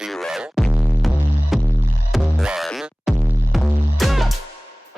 0, 1.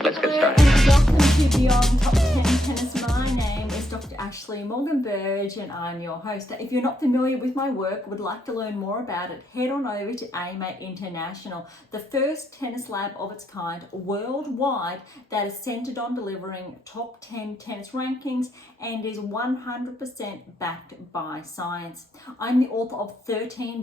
Let's get started. And welcome to Beyond Top 10 Tennis. My name is Dr. Ashley Morgan Berge and I'm your host. If you're not familiar with my work, would like to learn more about it, head on over to AM8 International, the first tennis lab of its kind worldwide that is centered on delivering top 10 tennis rankings and is 100% backed by science. I'm the author of 13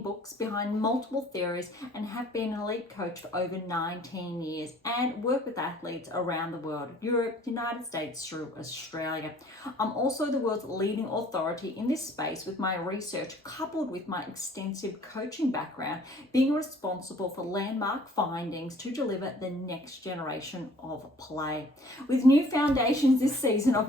books behind multiple theories and have been an elite coach for over 19 years and work with athletes around the world, Europe, United States through Australia. I'm also the world's leading authority in this space with my research coupled with my extensive coaching background, being responsible for landmark findings to deliver the next generation of play. With new foundations this season of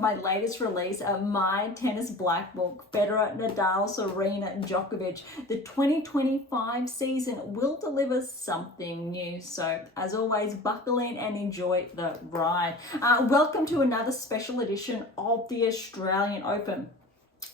my latest release of My Tennis Black Book, Federer, Nadal, Serena, Djokovic, the 2025 season will deliver something new. So as always, buckle in and enjoy the ride. Welcome to another special edition of the Australian Open.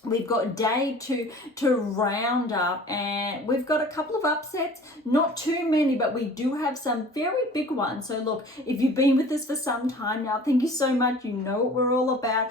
We've got day two to round up and we've got a couple of upsets, not too many, but we do have some very big ones. So look, if you've been with us for some time now, thank you so much. You know what we're all about.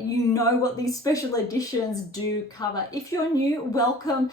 You know what these special editions do cover. If you're new, welcome.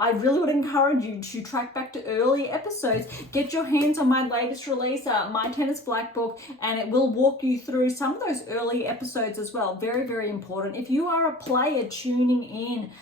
I really would encourage you to track back to early episodes, get your hands on my latest release, My Tennis Black Book, and it will walk you through some of those early episodes as well. Very, very important. If you are a player tuning in,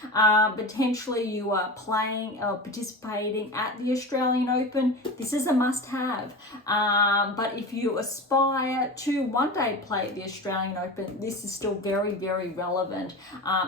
potentially you are playing or participating at the Australian Open, this is a must-have. But if you aspire to one day play at the Australian Open, this is still very, very relevant.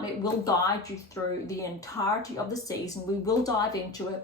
It will guide you through the entirety of the season. We will dive into it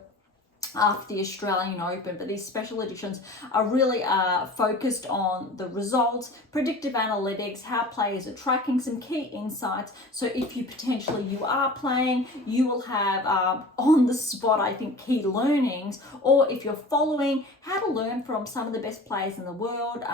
after the Australian Open, but these special editions are really focused on the results, predictive analytics, how players are tracking, some key insights. So if you are playing, you will have on the spot, I think, key learnings, or if you're following, how to learn from some of the best players in the world,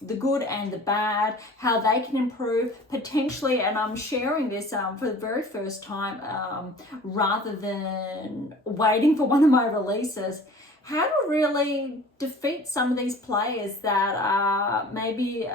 the good and the bad, how they can improve potentially. And I'm sharing this for the very first time rather than waiting for one of my releases, how to really defeat some of these players that maybe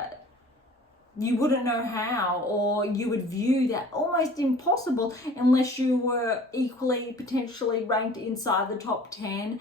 you wouldn't know how, or you would view that almost impossible unless you were equally potentially ranked inside the top 10.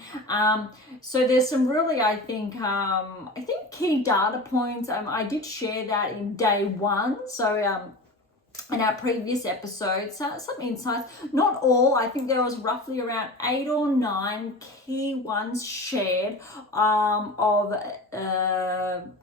So there's some really, I think key data points. I did share that in day one. So in our previous episodes, some insights, not all. I think there was roughly around 8 or 9 key ones shared of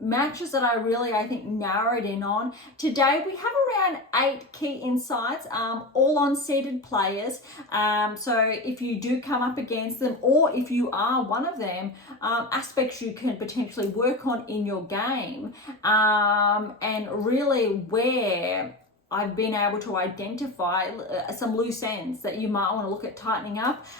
matches that I think narrowed in on. Today we have around 8 key insights, all on seeded players. So if you do come up against them, or if you are one of them, aspects you can potentially work on in your game, and really where I've been able to identify some loose ends that you might want to look at tightening up.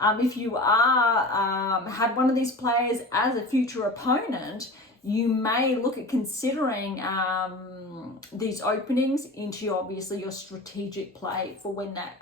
If you have one of these players as a future opponent, you may look at considering these openings into your strategic play for when that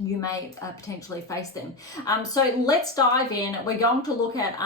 you may potentially face them. So let's dive in. We're going to look at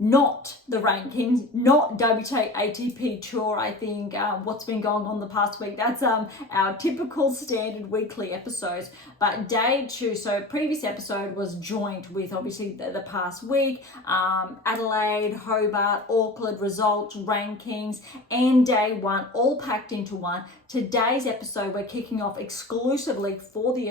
not the rankings, not WTA ATP Tour. I think what's been going on the past week, that's our typical standard weekly episodes. But day two, so previous episode was joint with obviously the past week, Adelaide, Hobart, Auckland results, rankings, and day one, all packed into one. Today's episode, we're kicking off exclusively for the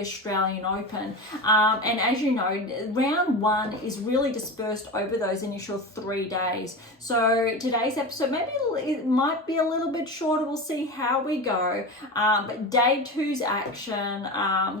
Australian Open. And as you know, round one is really dispersed over those initial 3 days. So today's episode, maybe it might be a little bit shorter. We'll see how we go. But day two's action,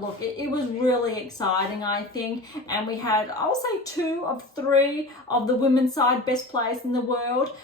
look, it was really exciting, I think. And we had, I'll say 2 of 3 of the women's side best players in the world.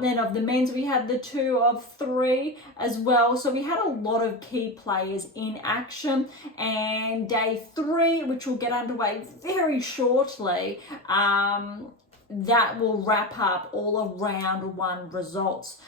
Then of the men's, we had the 2 of 3 as well. So we had a lot of key players in action. And day 3, which will get underway very shortly, that will wrap up all of round one results.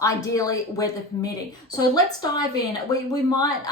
ideally weather permitting. So let's dive in. We might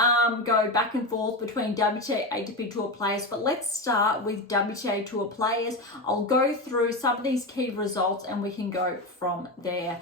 go back and forth between WTA ATP Tour players, but let's start with WTA Tour players. I'll go through some of these key results and we can go from there.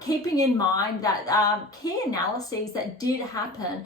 Keeping in mind that key analyses that did happen,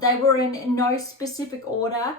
they were in no specific order.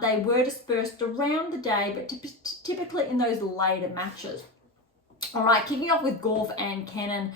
They were dispersed around the day, but typically in those later matches. All right, kicking off with Gauff and Kenin.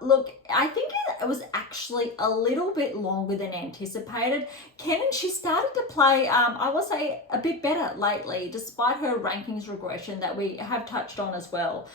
Look, I think it was actually a little bit longer than anticipated. Kenin, she started to play, I will say, a bit better lately, despite her rankings regression that we have touched on as well.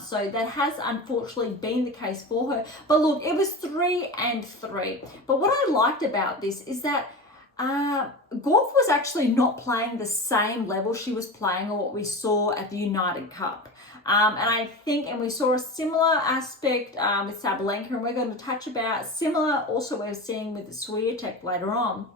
So that has unfortunately been the case for her. But look, it was 3-3. But what I liked about this is that Gauff was actually not playing the same level she was playing or what we saw at the United Cup. And I think, and we saw a similar aspect with Sabalenka, and we're going to touch about similar also we're seeing with the Swiatek later on.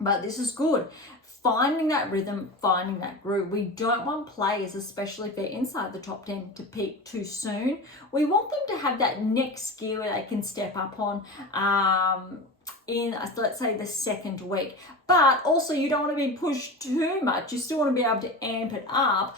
But this is good. Finding that rhythm, finding that groove. We don't want players, especially if they're inside the top 10, to peak too soon. We want them to have that next gear where they can step up on in, let's say, the second week. But also you don't want to be pushed too much. You still want to be able to amp it up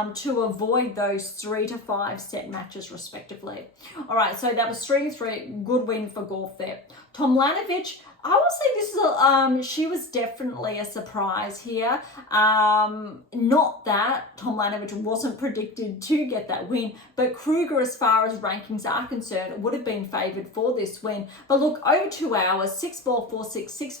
to avoid those 3 to 5 set matches respectively. All right, so that was 3-3, good win for Gauff there. Tomljanovic, I will say this is she was definitely a surprise here. Not that Tomljanovic wasn't predicted to get that win, but Kruger, as far as rankings are concerned, would have been favoured for this win. But look, over 2 hours, 6-4, 4-6,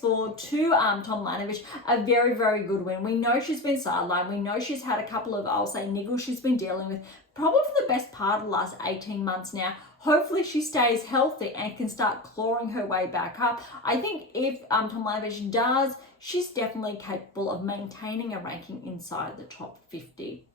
6-4 to Tomljanovic, a very, very good win. We know she's been sidelined. We know she's had a couple of, I'll say, niggles she's been dealing with, probably for the best part of the last 18 months now. Hopefully she stays healthy and can start clawing her way back up. I think if Tomljanovic does, she's definitely capable of maintaining a ranking inside the top 50.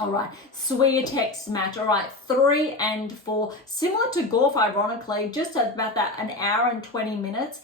All right, Swiatek's match. All right, 3-4. Similar to Gauff, ironically, just about that, an hour and 20 minutes.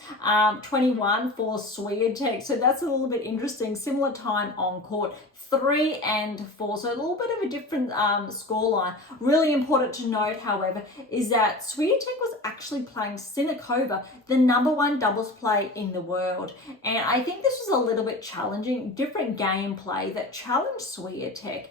21 for Swiatek. So that's a little bit interesting. Similar time on court. 3-4. So a little bit of a different scoreline. Really important to note, however, is that Swiatek was actually playing Sinner, the #1 doubles play in the world. And I think this was a little bit challenging. Different gameplay that challenged Swiatek.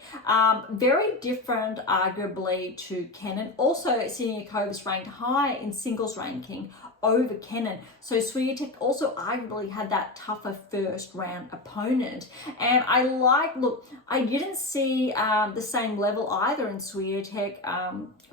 Very different, arguably, to Kenin. Also, Sinner ranked high in singles ranking over Kenin. So Swiatek also arguably had that tougher first round opponent. And I look, I didn't see the same level either in Swiatek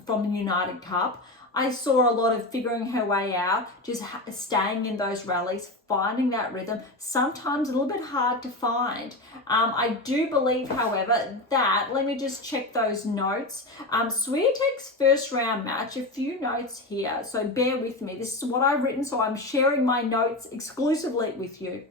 from the United Cup. I saw a lot of figuring her way out, just staying in those rallies, finding that rhythm, sometimes a little bit hard to find. I do believe, however, that, let me just check those notes. Swiatek's first round match, a few notes here, so bear with me. This is what I've written, so I'm sharing my notes exclusively with you.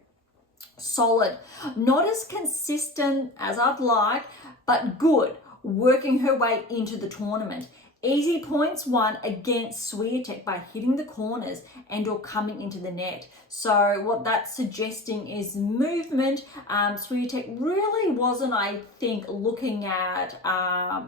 Solid. Not as consistent as I'd like, but good. Working her way into the tournament. Easy points won against Swiatek by hitting the corners and or coming into the net. So what that's suggesting is movement. Swiatek really wasn't, I think, looking at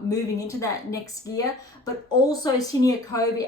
moving into that next gear, but also Sinner,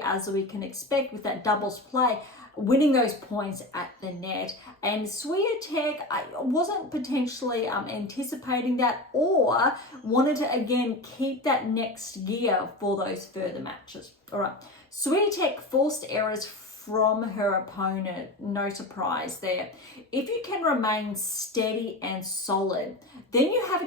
as we can expect with that doubles play, winning those points at the net. And Swiatek, I wasn't potentially anticipating that or wanted to, again, keep that next gear for those further matches. All right, Swiatek forced errors from her opponent, no surprise there. If you can remain steady and solid, then you have a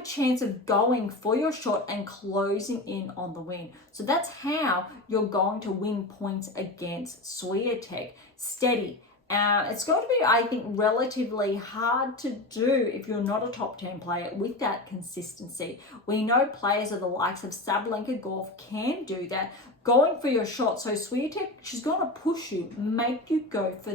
chance of going for your shot and closing in on the win. So that's how you're going to win points against Swiatek. Steady. It's going to be, I think, relatively hard to do if you're not a top 10 player with that consistency. We know players of the likes of Sabalenka, Gauff can do that, going for your shot. So Swiatek, she's going to push you, make you go for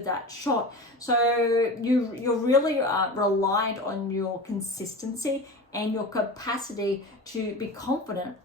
that shot. So you're really reliant on your consistency and your capacity to be confident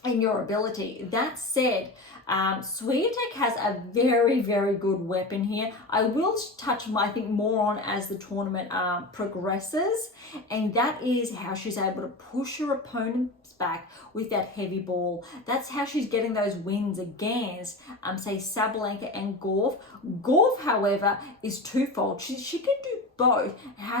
in your ability. That said, Swiatek has a very, very good weapon here. I will touch, I think, more on as the tournament progresses, and that is how she's able to push her opponents back with that heavy ball. That's how she's getting those wins against, say, Sabalenka and Gauff. Gauff, however, is twofold. She can do both. How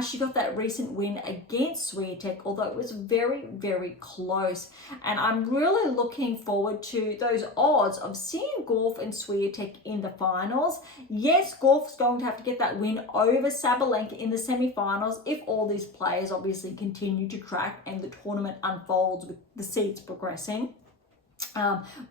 she got that recent win against Swiatek, although it was very, very close. And I'm really looking forward to those odds of seeing Gauff and Swiatek in the finals. Yes, Gauff's going to have to get that win over Sabalenka in the semi-finals if all these players obviously continue to track and the tournament unfolds with the seeds progressing.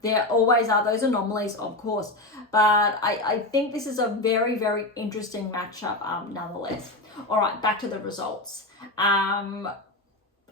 There always are those anomalies, of course, but I think this is a very, very interesting matchup nonetheless. All right, back to the results. All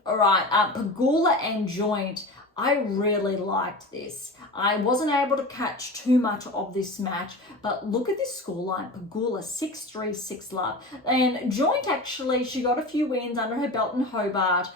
right, Pegula and Joint. I really liked this. I wasn't able to catch too much of this match, but look at this scoreline. Pegula 6-3, 6-love. And Joint, actually, she got a few wins under her belt in Hobart.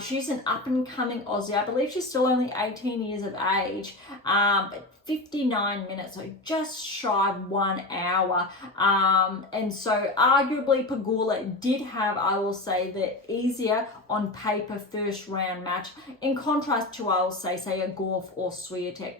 She's an up-and-coming Aussie. I believe she's still only 18 years of age, but 59 minutes, so just shy of 1 hour. And so arguably Pegula did have, I will say, the easier on paper first round match, in contrast to, I will say a Gauff or Swiatek.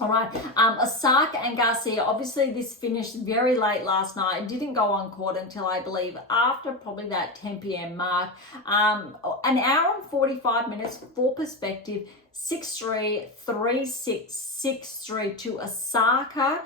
All right, Osaka and Garcia, obviously this finished very late last night. It didn't go on court until, I believe, after probably that 10 p.m. mark. An hour and 45 minutes for perspective. 6-3, 3-6, 6-3 to Osaka.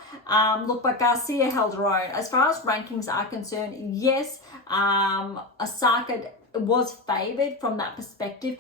Look, but Garcia held her own. As far as rankings are concerned, yes, Osaka was favoured from that perspective,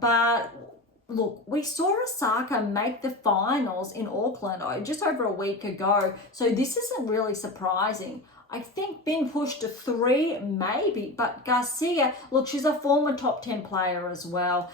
but look, we saw Osaka make the finals in Auckland just over a week ago, so this isn't really surprising. I think being pushed to 3, maybe, but Garcia, look, she's a former top 10 player as well.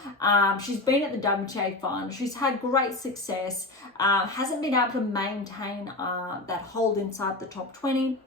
She's been at the WTA final. She's had great success, hasn't been able to maintain that hold inside the top 20.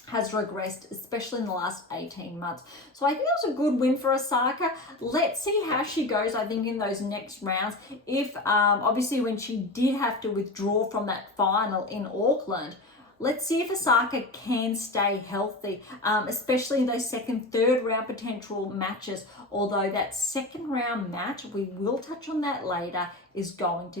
Has regressed, especially in the last 18 months. So I think that was a good win for Osaka. Let's see how she goes, I think, in those next rounds. If, obviously, when she did have to withdraw from that final in Auckland, let's see if Osaka can stay healthy, especially in those second, third round potential matches. Although that second round match, we will touch on that later, is going to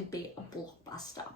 be a blockbuster.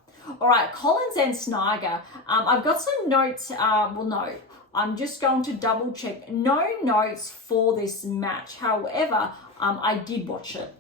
All right, Collins and Snyder. I've got some notes. No, I'm just going to double check. No notes for this match. However, I did watch it.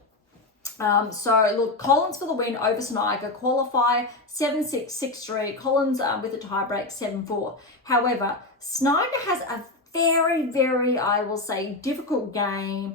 So look, Collins for the win over Snyder, qualifier 7-6, 6-3, Collins with a tiebreak 7-4. However, Snyder has a very, very, I will say, difficult game.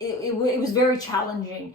It was very challenging.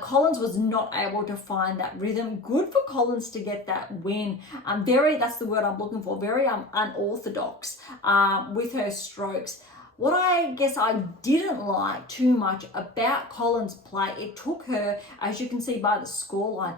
Collins was not able to find that rhythm. Good for Collins to get that win. That's the word I'm looking for, very unorthodox with her strokes. What I guess I didn't like too much about Collins' play, it took her, as you can see by the scoreline,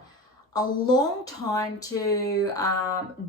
a long time to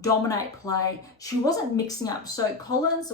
dominate play. She wasn't mixing up. So Collins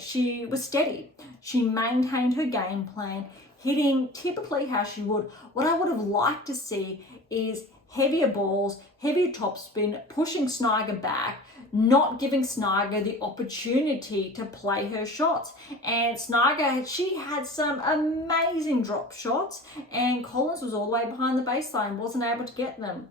she was steady. She maintained her game plan, hitting typically how she would. What I would have liked to see is heavier balls, heavier topspin, pushing Snyder back, not giving Snyder the opportunity to play her shots. And Snyder, she had some amazing drop shots, and Collins was all the way behind the baseline, wasn't able to get them.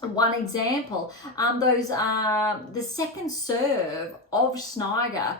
One example, the second serve of Snyder,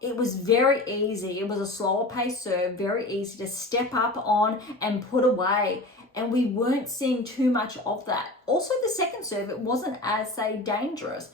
it was very easy. It was a slower pace serve, very easy to step up on and put away. And we weren't seeing too much of that. Also, the second serve, it wasn't as, say, dangerous.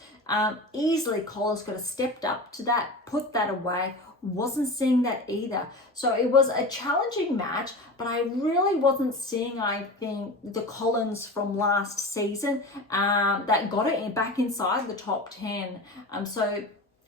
Easily, Collins could have stepped up to that, put that away. Wasn't seeing that either. So it was a challenging match, but I really wasn't seeing, I think, the Collins from last season that got it back inside the top 10. So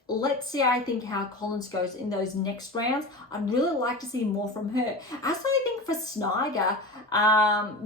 let's see, I think, how Collins goes in those next rounds. I'd really like to see more from her. As I think for Snyder,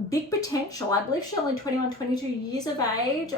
big potential. I believe she's only 21, 22 years of age,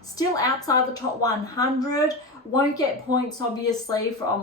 still outside the top 100. Won't get points, obviously, from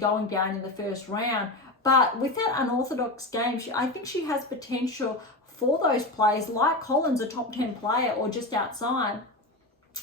going down in the first round. But with that unorthodox game, I think she has potential for those players like Collins, a top 10 player or just outside,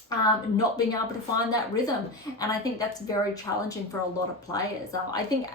not being able to find that rhythm. And I think that's very challenging for a lot of players. I think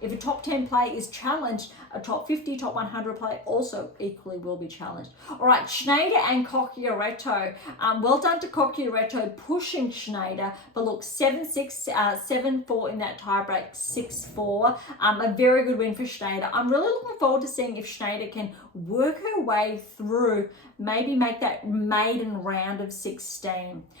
if a top 10 player is challenged, a top 50, top 100 player also equally will be challenged. All right, Schneider and Cocchiaretto. Well done to Cocchiaretto pushing Schneider, but look, 7-6, 7-4 in that tiebreak, 6-4. A very good win for Schneider. I'm really looking forward to seeing if Schneider can work her way through, maybe make that maiden round of 16.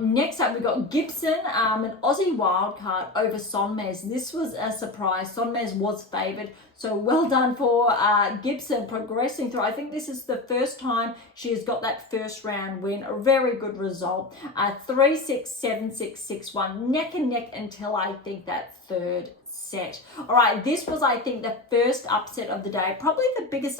Next up, we got Gibson, an Aussie wildcard over Sonmez. This was a surprise. Sonmez was favoured, so well done for Gibson progressing through. I think this is the first time she has got that first round win. A very good result. 3-6, 7-6, 6-1, neck and neck until I think that third set. All right, this was, I think, the first upset of the day, probably the biggest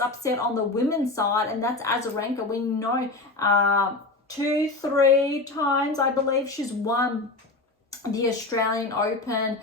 upset on the women's side, and that's Azarenka. We know 2-3 times, I believe, she's won the Australian Open.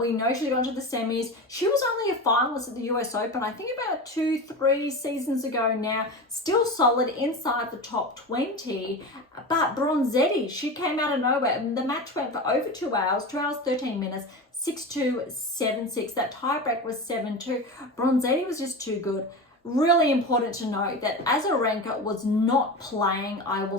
We know she's gone to the semis. She was only a finalist at the US Open, I think about 2-3 seasons ago now. Still solid inside the top 20. But Bronzetti, she came out of nowhere. The match went for over 2 hours, 2 hours, 13 minutes, 6-2, 7-6. That tiebreak was 7-2. Bronzetti was just too good. Really important to note that Azarenka was not playing, I will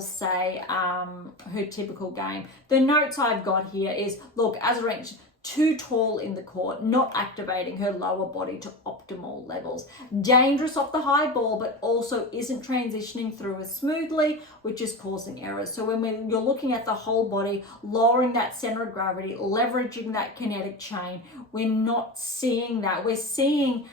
say, her typical game. The notes I've got here is, look, Azarenka's too tall in the court, not activating her lower body to optimal levels. Dangerous off the high ball, but also isn't transitioning through as smoothly, which is causing errors. So when you're looking at the whole body, lowering that center of gravity, leveraging that kinetic chain, we're not seeing that. We're seeing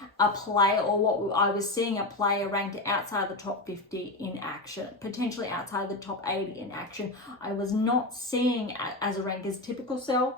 a player, or what I was seeing, a player ranked outside the top 50 in action, potentially outside the top 80 in action. I was not seeing Azarenka's typical self.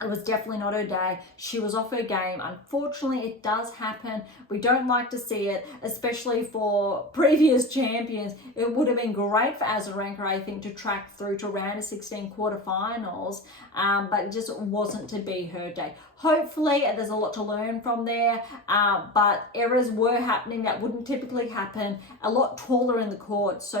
It was definitely not her day. She was off her game. Unfortunately, it does happen. We don't like to see it, especially for previous champions. It would have been great for Azarenka, I think, to track through to round of 16 quarterfinals, but it just wasn't to be her day. Hopefully, there's a lot to learn from there, but errors were happening that wouldn't typically happen. A lot taller in the court, so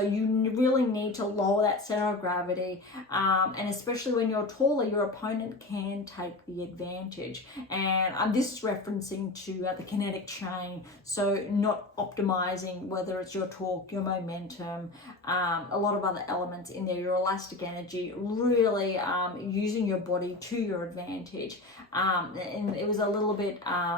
you really need to lower that center of gravity, and especially when you're taller, your opponent can take the advantage. And this is referencing to the kinetic chain, so not optimizing whether it's your torque, your momentum, a lot of other elements in there, your elastic energy, really using your body to your advantage. And it was a little bit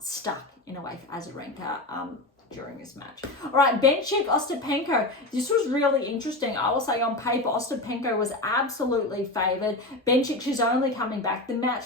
stuck in a way for Azarenka during this match. All right, Bencic, Ostapenko. This was really interesting. I will say on paper, Ostapenko was absolutely favoured. Bencic, she's only coming back. The match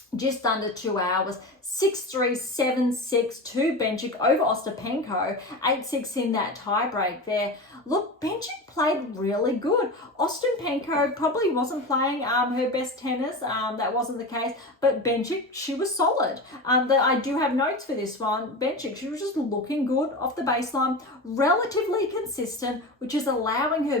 just under 2 hours, 6-3, 7-6 to Bencic over Ostapenko, 8-6 in that tiebreak there. Look, Bencic played really good. Ostapenko probably wasn't playing her best tennis. That wasn't the case. But Bencic, she was solid. I do have notes for this one. Bencic, she was just looking good off the baseline, relatively consistent, which is allowing her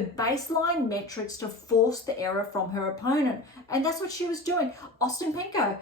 baseline metrics to force the error from her opponent. And that's what she was doing. Ostapenko,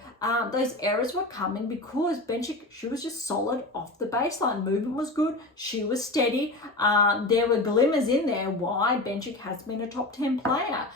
those errors were coming because Bencic, she was just solid off the baseline. Movement was good. She was steady. There were glimmers in there why Bencic has been a top 10 player,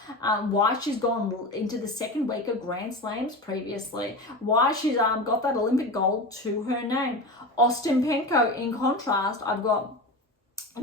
why she's gone into the second week of Grand Slams previously, why she's got that Olympic gold to her name. Ostapenko, in contrast, I've got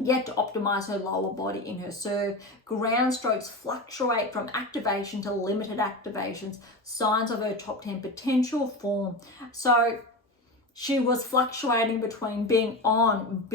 yet to optimize her lower body in her serve. Ground strokes fluctuate from activation to limited activations, signs of her top 10 potential form. So she was fluctuating between being on,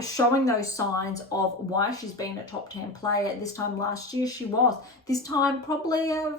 showing those signs of why she's been a top 10 player. This time last year she was. This time probably 4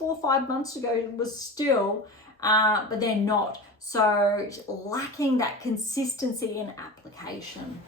or 5 months ago it was still, but they're not. So lacking that consistency in application.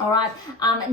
All right,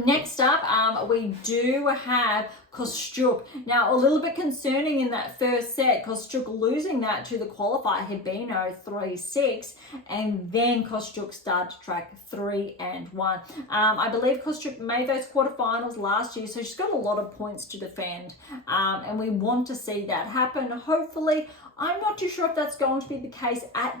next up, we do have Kostyuk. Now, a little bit concerning in that first set, Kostyuk losing that to the qualifier Hibino 3-6, and then Kostyuk started to track 3-1. I believe Kostyuk made those quarterfinals last year, so she's got a lot of points to defend, and we want to see that happen. Hopefully, I'm not too sure if that's going to be the case at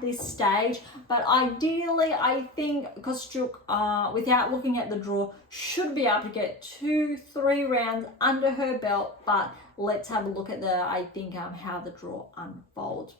this stage, but ideally, I think Kostyuk, without looking at the draw, should be able to get 2-3 rounds under her belt, but let's have a look at how the draw unfolds.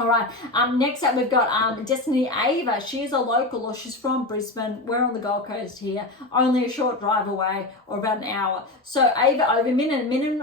All right, next up we've got Destiny Ava. She is a local, or she's from Brisbane. We're on the Gold Coast here, only a short drive away, or about an hour. So Ava over Minen. Minen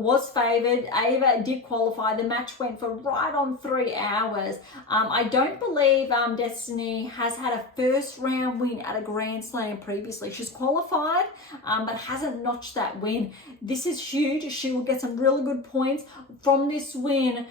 was favoured. Ava did qualify. The match went for right on 3 hours. I don't believe Destiny has had a first round win at a Grand Slam previously. She's qualified, but hasn't notched that win. This is huge. She will get some really good points from this win,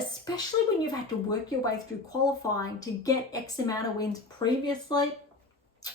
especially when you've had to work your way through qualifying to get X amount of wins previously.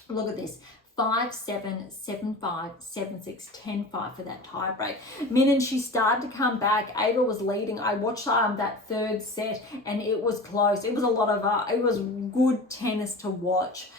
Look at this. 5-7, 7-5, 7-6, 10-5 for that tiebreak. Minen, she started to come back. Ava was leading. I watched that third set, and it was close. It was a lot of it was good tennis to watch,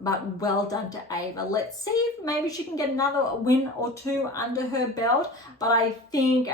but well done to Ava. Let's see if maybe she can get another win or two under her belt. But I think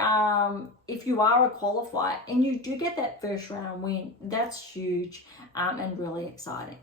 if you are a qualifier and you do get that first round win, that's huge and really exciting.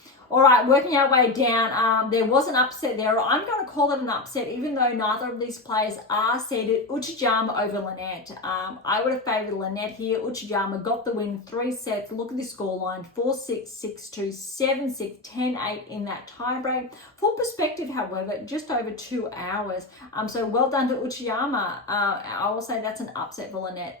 All right, working our way down, there was an upset there. I'm going to call it an upset, even though neither of these players are seeded. Uchijama over Lynette. I would have favoured Lynette here. Uchijama got the win, 3 sets. Look at this scoreline, 4-6, 6-2, 7-6, 10-8 in that tiebreak. For perspective, however, just over 2 hours. So well done to Uchijama. I will say that's an upset for Lynette,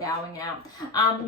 bowing out.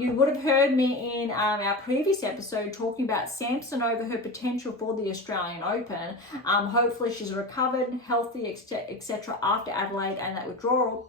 You would have heard me in our previous episode talking about Sampson over her potential for the Australian Open. Hopefully she's recovered, healthy, etc. after Adelaide and that withdrawal.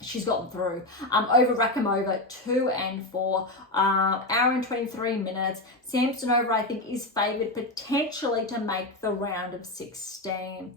She's gotten through. Over Rakimova, 2-4, hour and 23 minutes. Sampson over, I think, is favoured potentially to make the round of 16.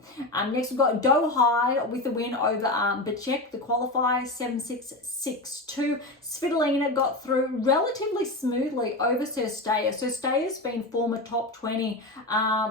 Next, we've got Dohai with the win over Bencic, the qualifier, 7-6, 6-2. Svitolina got through relatively smoothly over Cirstea. Cirstea's been former top 20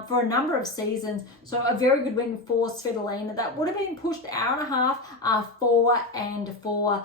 for a number of seasons, so a very good win for Svitolina. That would have been pushed hour and a half, 4-4.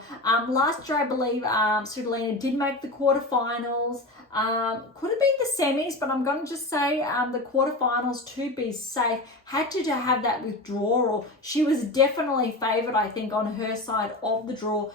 Last year, I believe Svitolina did make the quarterfinals. Could have been the semis, but I'm going to just say the quarterfinals to be safe. Had to have that withdrawal. She was definitely favoured, I think, on her side of the draw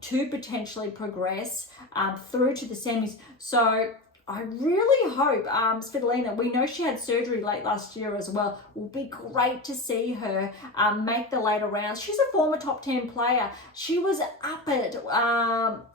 to potentially progress through to the semis. So I really hope Svitolina, we know she had surgery late last year as well. It will be great to see her make the later rounds. She's a former top 10 player. She was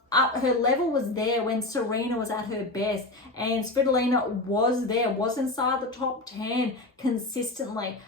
her level was there when Serena was at her best, and Svitolina was there, was inside the top 10 consistently.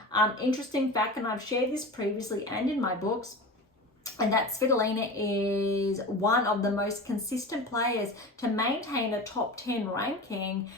Interesting fact, and I've shared this previously and in my books, and that Svitolina is one of the most consistent players to maintain a top 10 ranking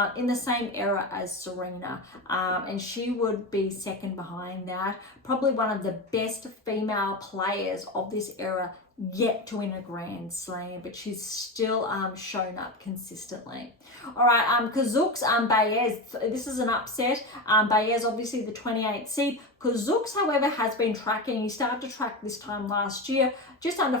in the same era as Serena. And she would be second behind that. Probably one of the best female players of this era yet to win a Grand Slam, but she's still shown up consistently. All right, Kazuks, Baez, this is an upset. Baez, obviously the 28th seed. Kazuks, however, has been tracking. He started to track this time last year, just under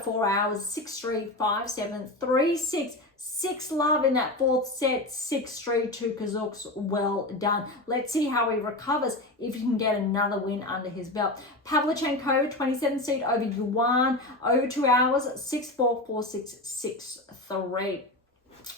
4 hours, 6-3, 5-7, 3-6. 6-love in that fourth set, 6-3 to Kazuks. Well done. Let's see how he recovers if he can get another win under his belt. Pavlyuchenko, 27th seed over Yuan, over 2 hours, 6-4, 4-6, 6-3.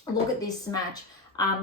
Look at this match.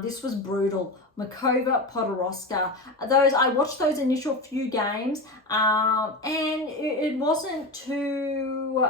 This was brutal. Muchova, Podoroska. I watched those initial few games, and it wasn't too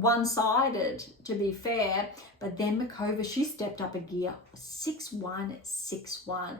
one-sided, to be fair. But then Muchova, she stepped up a gear, 6-1, 6-1,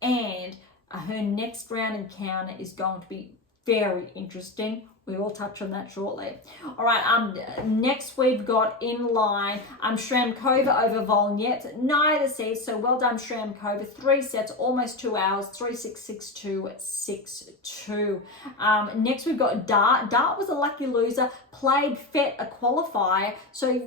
and her next round encounter is going to be very interesting. We will touch on that shortly. All right, next we've got in line Shramkova over Volnyets. Neither seeds, so well done Shramkova. 3 sets, almost 2 hours, 3-6, 6-2, 6-2. Next we've got Dart. Dart was a lucky loser, played Fett, a qualifier, so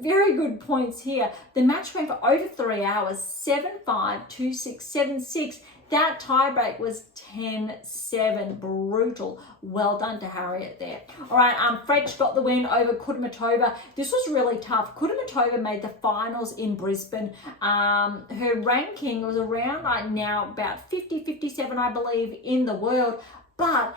very good points here. The match went for over 3 hours, 7-5, 2-6, 7-6. That tiebreak was 10-7. Brutal. Well done to Harriet there. All right, French got the win over Kudermetova. This was really tough. Kudermetova made the finals in Brisbane. Her ranking was around right now about 50, 57, I believe, in the world. But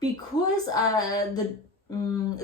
because the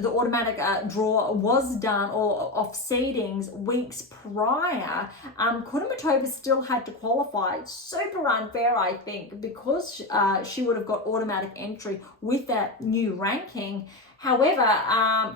automatic draw was done, or off seedings weeks prior, Kudermetova still had to qualify. Super unfair, I think, because she would have got automatic entry with that new ranking. However,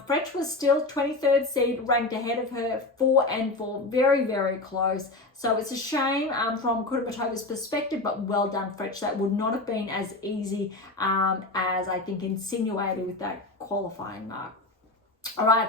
French was still 23rd seed, ranked ahead of her, 4-4, very, very close. So it's a shame from Kudermetova's perspective, but well done, French. That would not have been as easy as I think insinuated with that qualifying mark. All right,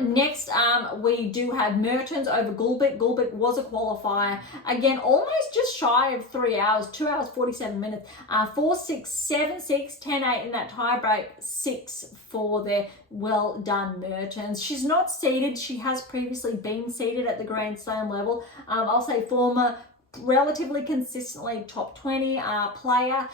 next we do have Mertens over Gulbik. Gulbik was a qualifier. Again, almost just shy of 3 hours, 2 hours, 47 minutes. 4-6, 7-6, 10-8 in that tiebreak, 6-4 there. Well done, Mertens. She's not seeded. She has previously been seeded at the Grand Slam level. I'll say former relatively consistently top 20 player.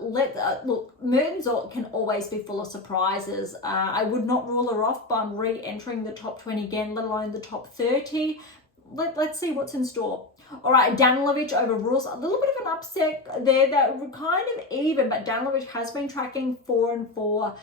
Look, Mertens can always be full of surprises. I would not rule her off by re-entering the top 20 again, let alone the top 30. Let's see what's in store. All right, Danilovic over Rus. A little bit of an upset there. That were kind of even, but Danilovic has been tracking 4-4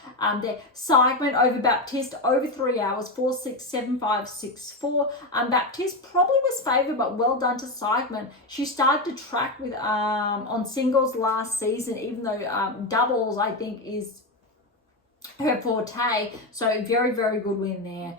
there. Seigman over Baptiste over 3 hours, 4-6, 7-5, 6-4. Baptiste probably was favoured, but well done to Seigman. She started to track with on singles last season, even though doubles I think is her forte, so very, very good win there.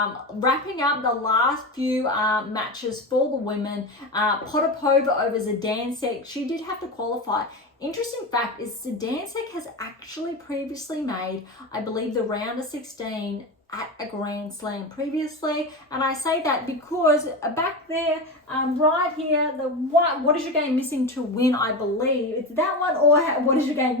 Wrapping up the last few matches for the women, Potapova over Zidansek. She did have to qualify. Interesting fact is Zidansek has actually previously made, I believe, the round of 16 at a Grand Slam previously, and I say that because back there, right here, the what is your game missing to win, I believe it's that one, or what is your game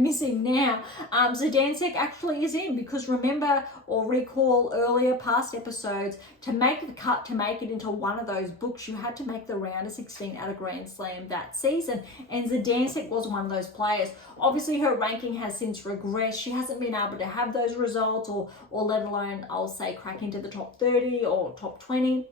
missing now. Zidansek actually is in, because remember or recall earlier past episodes, to make the cut, to make it into one of those books, you had to make the round of 16 at a Grand Slam that season, and Zidansek was one of those players. Obviously her ranking has since regressed. She hasn't been able to have those results, or let alone, I'll say, crack into the top 30 or top 20.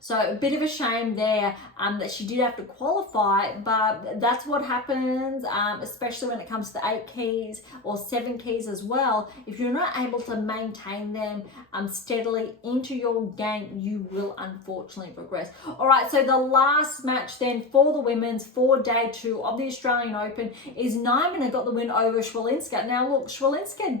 So a bit of a shame there that she did have to qualify, but that's what happens, especially when it comes to 8 keys or 7 keys as well. If you're not able to maintain them steadily into your game, you will unfortunately regress. All right, so the last match then for the women's for day 2 of the Australian Open is Nyman got the win over Swiatek. Now look, Swiatek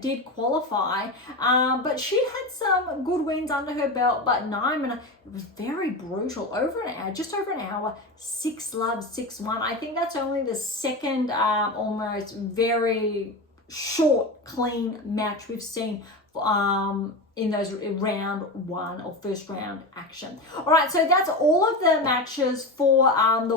did qualify, but she had some good wins under her belt, but Nyman, it was very brutal, over an hour, just over an hour, 6-love, 6-1. I think that's only the second almost very short, clean match we've seen in those round 1 or first round action. All right, so that's all of the matches for the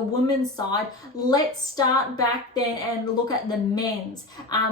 women's side. Let's start back then and look at the men's.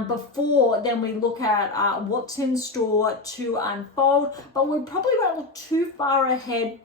Before then we look at what's in store to unfold, but we probably won't look too far ahead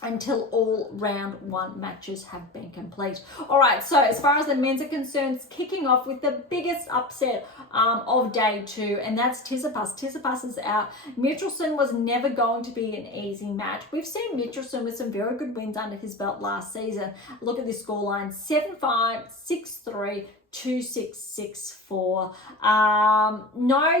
until all round 1 matches have been complete. All right, so as far as the men's are concerned, it's kicking off with the biggest upset of day 2, and that's Tsitsipas. Tsitsipas is out. Michelson was never going to be an easy match. We've seen Michelson with some very good wins under his belt last season. Look at this scoreline, 7-5, 6-3, 2-6, 6-4. No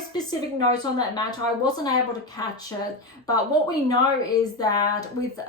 specific notes on that match. I wasn't able to catch it, but what we know is that with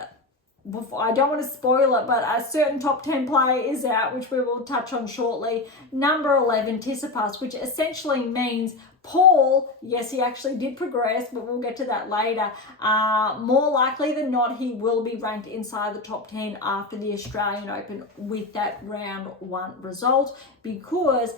I don't want to spoil it, but a certain top 10 player is out, which we will touch on shortly. Number 11, Tsitsipas, which essentially means Paul, yes, he actually did progress, but we'll get to that later. More likely than not, he will be ranked inside the top 10 after the Australian Open with that round 1 result, because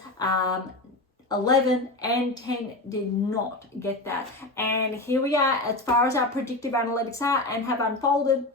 11 and 10 did not get that. And here we are as far as our predictive analytics are and have unfolded.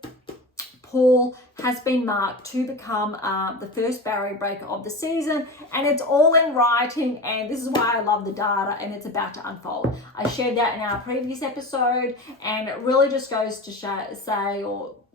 Paul has been marked to become the first barrier breaker of the season, and it's all in writing, and this is why I love the data, and it's about to unfold. I shared that in our previous episode, and it really just goes to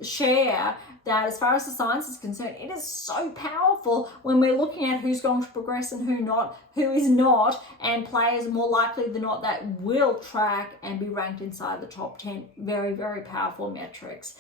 share that as far as the science is concerned, it is so powerful when we're looking at who's going to progress and who is not, and players more likely than not that will track and be ranked inside the top 10. Very, very powerful metrics.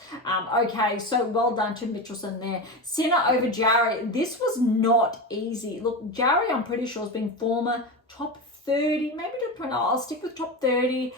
Okay, so well done to Michelson there. Sinner over Jarry. This was not easy. Look, Jarry, I'm pretty sure, has been former top 30, maybe I'll stick with top 30.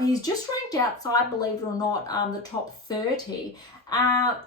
He's just ranked outside, believe it or not, the top 30.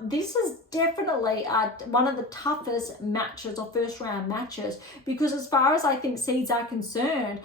This is definitely one of the toughest matches or first round matches, because as far as I think seeds are concerned,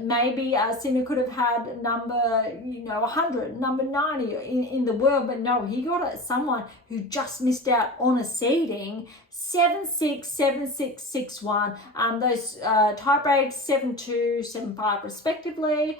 maybe Sinner could have had number 100, number 90 in the world, but no, he got someone who just missed out on a seeding. 7-6, 7-6, 6-1. Those tie breaks 7-2, 7-5 respectively.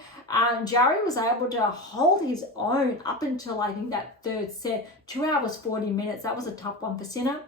Jarry was able to hold his own up until I think that third set, 2 hours 40 minutes. That was a tough one for Sinner.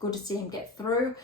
Good to see him get through.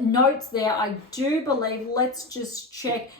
Notes there, I do believe, let's just check.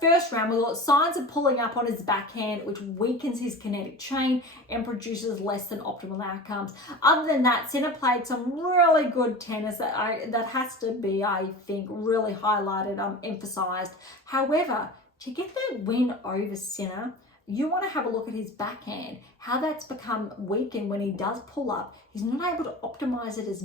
First round, we got signs of pulling up on his backhand, which weakens his kinetic chain and produces less than optimal outcomes. Other than that, Sinner played some really good tennis that has to be, I think, really highlighted, emphasized. However, to get that win over Sinner, you want to have a look at his backhand, how that's become weakened when he does pull up. He's not able to optimize it as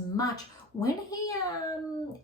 much when he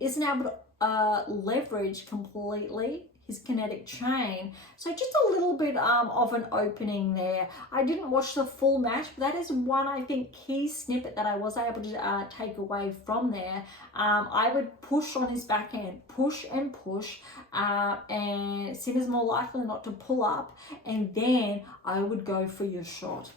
isn't able to leverage completely his kinetic chain. So just a little bit of an opening there. I didn't watch the full match, but that is one, I think, key snippet that I was able to take away from there. I would push on his backhand, push and push, and Sinner's more likely not to pull up, and then I would go for your shot.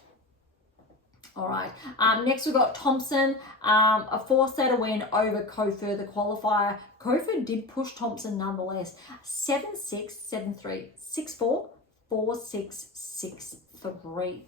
All right, next we've got Thompson, a 4-setter win over Kofer, the qualifier. Kofer did push Thompson nonetheless, 7-6, 7-3, 6-4, 4-6, 6-3.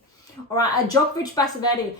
All right, Djokovic, Basavetti,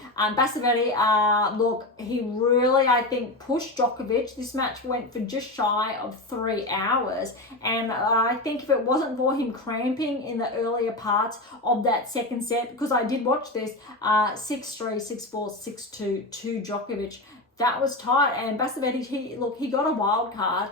look, he really, I think, pushed Djokovic. This match went for just shy of 3 hours. And I think if it wasn't for him cramping in the earlier parts of that second set, because I did watch this, 6-3, 6-4, 6-2 to Djokovic, that was tight. And Basavetti, he got a wild card.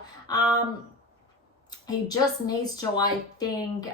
He just needs to, I think,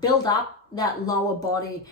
build up that lower body.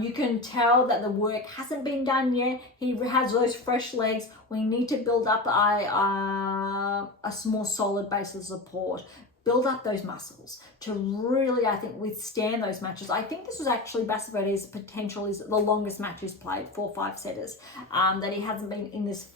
You can tell that the work hasn't been done yet. He has those fresh legs. We need to build up a more solid base of support. Build up those muscles to really, I think, withstand those matches. I think this was actually Basavetti's potential is the longest match he's played, 4 5-setters, that he hasn't been in this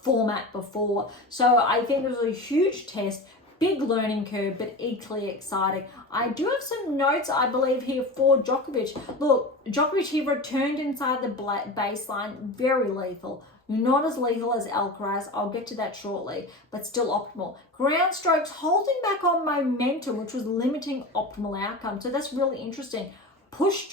format before. So I think it was a huge test. Big learning curve, but equally exciting. I do have some notes, I believe, here for Djokovic. Look, Djokovic, he returned inside the baseline, very lethal. Not as lethal as Alcaraz, I'll get to that shortly, but still optimal. Ground strokes, holding back on momentum, which was limiting optimal outcome. So that's really interesting. Push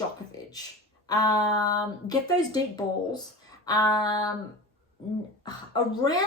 Djokovic, get those deep balls, around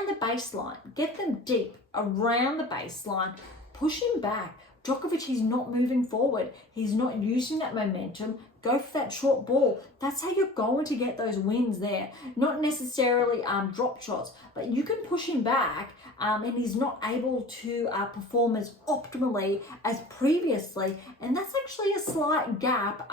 the baseline, get them deep around the baseline, push him back. Djokovic, he's not moving forward. He's not using that momentum. Go for that short ball. That's how you're going to get those wins there. Not necessarily drop shots, but you can push him back and he's not able to perform as optimally as previously. And that's actually a slight gap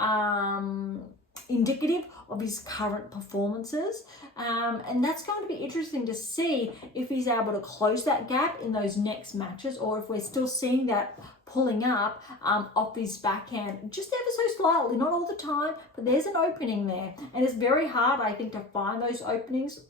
indicative of his current performances, and that's going to be interesting to see if he's able to close that gap in those next matches, or if we're still seeing that pulling up off his backhand just ever so slightly, not all the time, but there's an opening there, and it's very hard, I think, to find those openings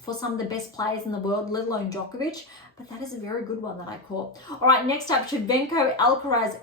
for some of the best players in the world, let alone Djokovic, but that is a very good one that I caught. All right, next up, Shevchenko, Alcaraz.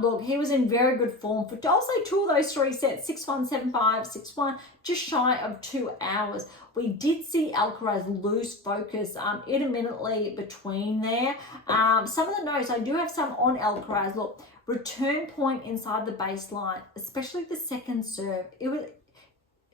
Look, he was in very good form for, I'll say, 2 of those 3 sets, 6-1, 7-5, 6-1, just shy of 2 hours. We did see Alcaraz lose focus intermittently between there. Some of the notes, I do have some on Alcaraz. Look, return point inside the baseline, especially the second serve, it was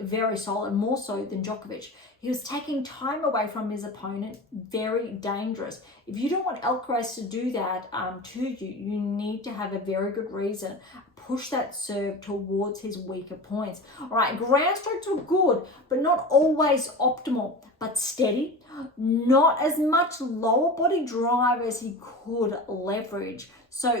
very solid, more so than Djokovic. He was taking time away from his opponent, very dangerous. If you don't want Alcaraz to do that to you, you need to have a very good reason. Push that serve towards his weaker points. All right, ground strokes were good, but not always optimal, but steady. Not as much lower body drive as he could leverage. So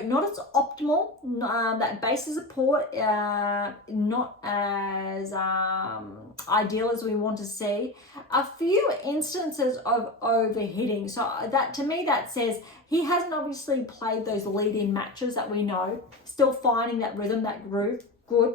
not as optimal, that base of support, not as ideal as we want to see. A few instances of overhitting. So that, to me, that says he hasn't obviously played those lead-in matches that we know. Still finding that rhythm, that groove, good.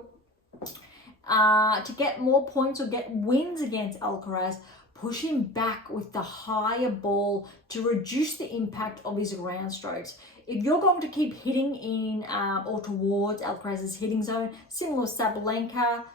To get more points or get wins against Alcaraz, push him back with the higher ball to reduce the impact of his ground strokes. If you're going to keep hitting in or towards Alcaraz's hitting zone, similar to Sabalenka,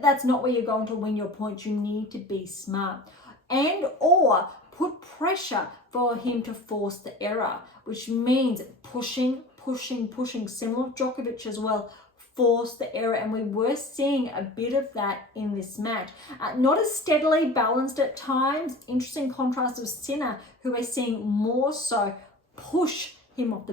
that's not where you're going to win your points. You need to be smart. And or put pressure for him to force the error, which means pushing, similar to Djokovic as well, force the error, and we were seeing a bit of that in this match. Not as steadily balanced at times. Interesting contrast of Sinner, who we're seeing more so push him off the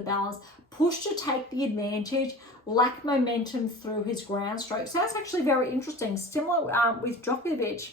balance, push to take the advantage, lack momentum through his ground strokes. So that's actually very interesting. Similar with Djokovic.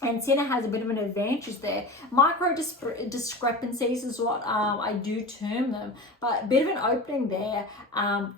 And Sinner has a bit of an advantage there. Micro discrepancies is what I do term them. But a bit of an opening there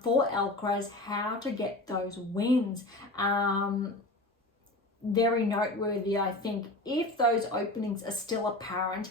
for Alcaraz, how to get those wins. Very noteworthy, I think, if those openings are still apparent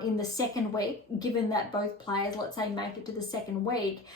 in the second week, given that both players, let's say, make it to the second week.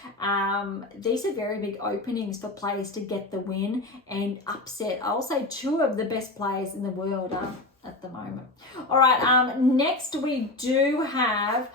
These are very big openings for players to get the win and upset, I'll say, two of the best players in the world at the moment. All right, next we do have,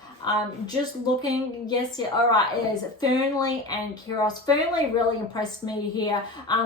just looking, all right, it is Fernley and Kyrgios. Fernley really impressed me here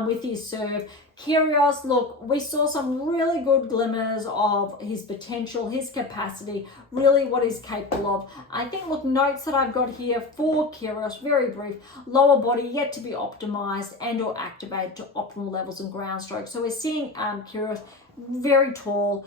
with his serve. Kyrgios, look, we saw some really good glimmers of his potential, his capacity, really what he's capable of. I think, look, notes that I've got here for Kyrgios, very brief. Lower body yet to be optimized and or activated to optimal levels in ground stroke. So we're seeing Kyrgios very tall.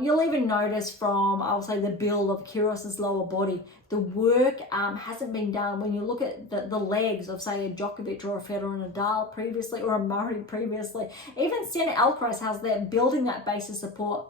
You'll even notice from, I'll say, the build of Kyrgios's lower body, the work hasn't been done. When you look at the legs of, say, a Djokovic or a Federer and Nadal previously, or a Murray previously, even Sinner, Alcaraz, how's they're building that base of support.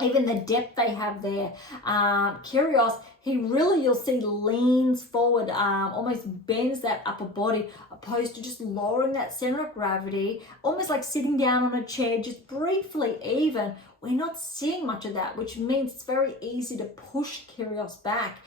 Even the depth they have there. Kyrgios, he really, you'll see, leans forward, almost bends that upper body, opposed to just lowering that center of gravity, almost like sitting down on a chair, just briefly even. We're not seeing much of that, which means it's very easy to push Kyrgios back.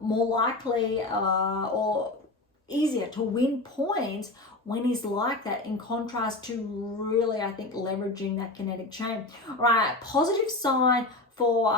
More likely or easier to win points when he's like that, in contrast to really, I think, leveraging that kinetic chain. All right, positive sign for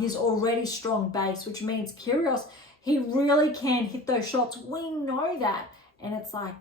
his already strong base, which means Kyrgios, he really can hit those shots. We know that. And it's like,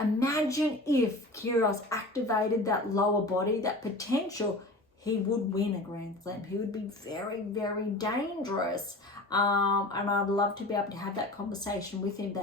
imagine if Kyrgios activated that lower body, that potential, he would win a Grand Slam. He would be very, very dangerous. And I'd love to be able to have that conversation with him,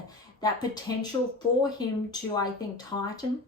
that potential for him to, I think, tighten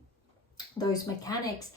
those mechanics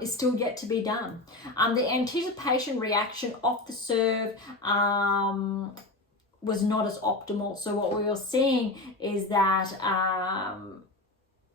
is still yet to be done. The anticipation reaction off the serve was not as optimal. So what we were seeing is that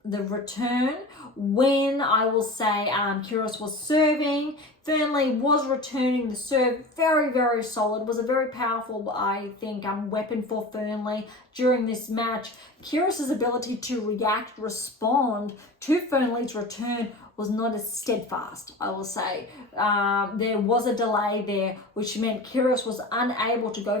the return, when I will say Kyrgios was serving, Fernley was returning the serve, very, very solid. Was a very powerful, I think, weapon for Fernley during this match. Kyrgios' ability to react, respond to Fernley's return was not as steadfast, I will say. There was a delay there, which meant Kyrgios was unable to go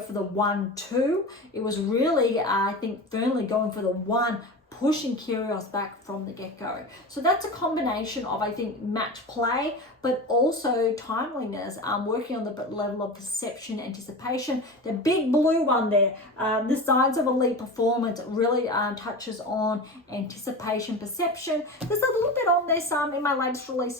for the 1-2. It was really, I think, Fernley going for the 1, pushing Kyrgios back from the get-go. So that's a combination of, I think, match play, but also timeliness, working on the level of perception, anticipation. The big blue one there, the signs of elite performance, really touches on anticipation, perception. There's a little bit on this in my latest release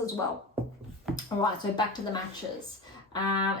as well. All right, so back to the matches.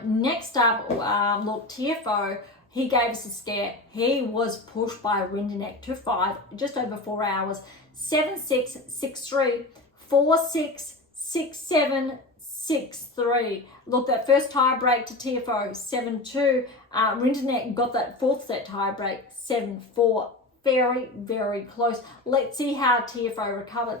Next up, look, TFO, he gave us a scare. He was pushed by Rinderknech to 5, just over 4 hours. 7-6, 6-3, 4-6, 6-7, 6-3. Look, that first tie break to TFO, 7-2. Rinderknech got that fourth set tie break, 7-4. Very, very close. Let's see how TFO recovered.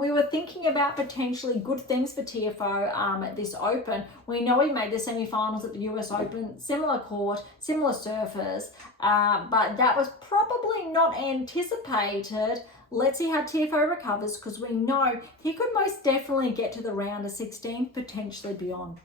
We were thinking about potentially good things for TFO at this Open. We know he made the semi-finals at the US Open, similar court, similar surface, but that was probably not anticipated. Let's see how TFO recovers, because we know he could most definitely get to the round of 16, potentially beyond.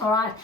All right,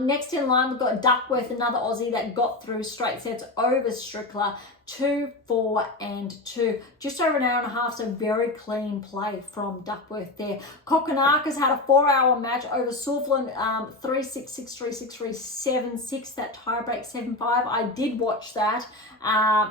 next in line, we've got Duckworth, another Aussie that got through straight sets over Strickler, 2-4 and 2. Just over an hour and a half, so very clean play from Duckworth there. Kokkinakis had a 4-hour match over Soufflin, 3-6, 6-3, 6-3, 7-6, that tiebreak 7-5. I did watch that.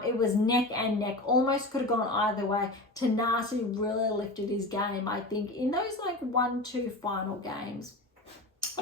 It was neck and neck. Almost could have gone either way. Tanasi really lifted his game, I think, in those like 1-2 final games.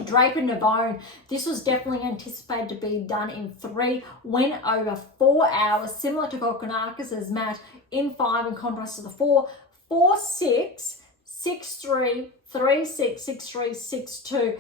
Draper Navone, this was definitely anticipated to be done in 3, went over 4 hours, similar to Kokkinakis' match, in 5 in contrast to the 4. 4-6, 6-3, 3-6, 6-3, 6-2.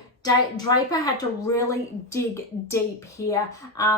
Draper had to really dig deep here.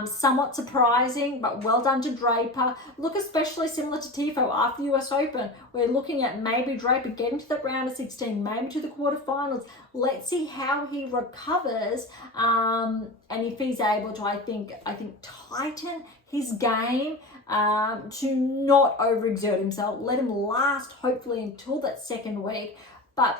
Somewhat surprising, but well done to Draper. Look, especially similar to TFO after the US Open. We're looking at maybe Draper getting to the round of 16, maybe to the quarterfinals. Let's see how he recovers, and if he's able to, I think tighten his game to not overexert himself. Let him last, hopefully, until that second week. But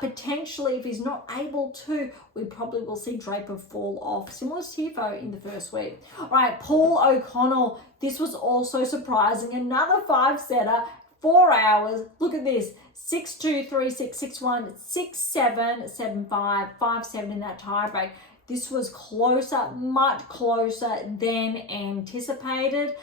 potentially, if he's not able to, we probably will see Draper fall off, similar to TFO in the first week. All right, Paul O'Connell. This was also surprising. Another 5-setter, 4 hours. Look at this. 6-2, 3-6, 6-1, 6-7, 7-5, 5-7 in that tiebreak. This was closer, much closer than anticipated.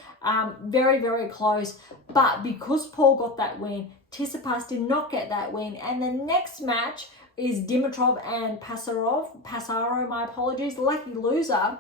Very, very close. But because Paul got that win, Tsitsipas did not get that win. And the next match is Dimitrov and Passaro, my apologies, lucky loser.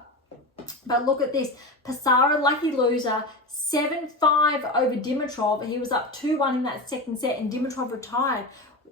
But look at this. Passaro, lucky loser, 7-5 over Dimitrov. He was up 2-1 in that second set and Dimitrov retired.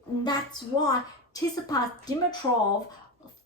And that's why Tsitsipas, Dimitrov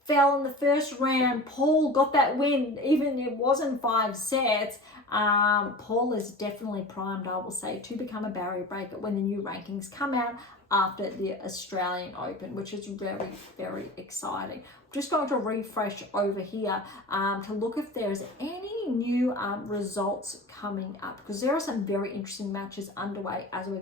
fell in the first round. Paul got that win, even if it wasn't 5 sets. Paul is definitely primed, I will say, to become a barrier breaker when the new rankings come out after the Australian Open, which is very, very exciting. I'm just going to refresh over here to look if there's any new results coming up, because there are some very interesting matches underway as we're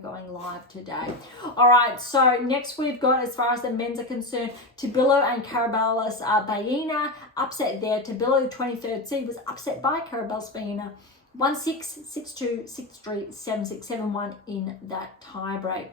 going live today. All right, so next we've got, as far as the men's are concerned, Tabilo and Carabalis Baena, upset there. Tabilo, 23rd seed, was upset by Carabalis Baena, 1-6, 6-2, 6-3, 7-6, 7-1 in that tiebreak.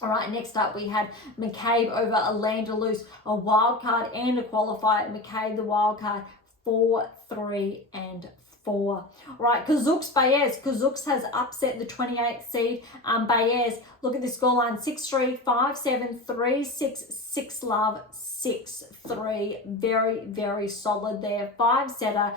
All right, next up we had McCabe over Alandalus, a wild card and a qualifier. McCabe, the wild card, 4-3 and 4. All right, Kazuks Baez. Kazuks has upset the 28th seed. Baez, look at this scoreline, 6-3, 5-7, 3-6, 6-love, 6-3. Very, very solid there. 5-setter.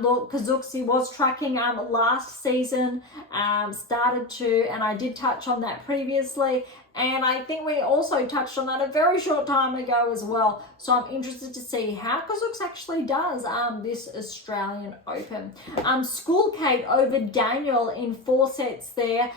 Look, Kazuks, he was tracking last season, started to, and I did touch on that previously. And I think we also touched on that a very short time ago as well. So I'm interested to see how Kazuks actually does this Australian Open. School Kate over Daniel in 4 sets there.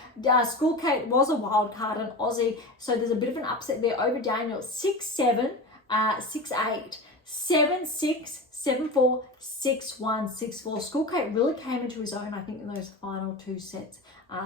School Kate was a wild card, an Aussie. So there's a bit of an upset there over Daniel. 6-7, 6-8, 7-6, 7-4, 6-1, 6-4. School Kate really came into his own, I think, in those final 2 sets.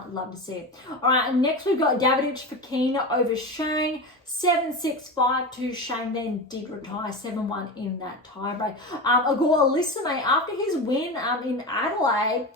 Love to see it. All right, and next we've got Davidovich Fokina over Shane, 7-6, 5-2. Shane then did retire, 7-1 in that tiebreak. Igor Alisime, after his win in Adelaide,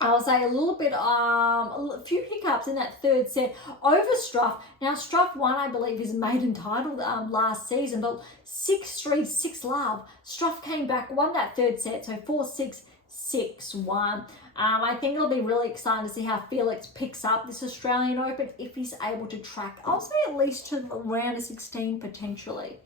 I'll say a few hiccups in that 3rd set over Struff. Now, Struff won, I believe, his maiden title last season, but 6-3, 6-love. Struff came back, won that 3rd set, so 4-6, 6-1. I think it'll be really exciting to see how Felix picks up this Australian Open if he's able to track, I'll say at least to the round of 16 potentially.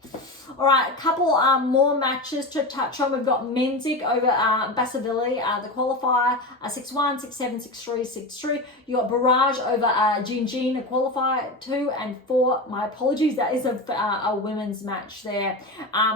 All right, a couple more matches to touch on. We've got Bencic over Basilashvili, the qualifier, 6-1, 6-7, 6-3, 6-3. You got Berge over Jinjin, the qualifier, 2 and 4. My apologies, that is a women's match there.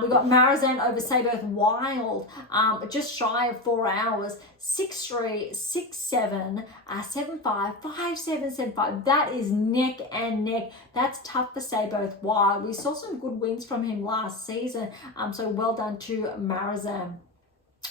We've got Marizan over Sabeth Wild, just shy of 4 hours, 6-3, 6-7, 7-5, 5-7, 7-5. That is neck and neck. That's tough for Sabeth Wild. We saw some good wins from him last season, so well done to Marizan.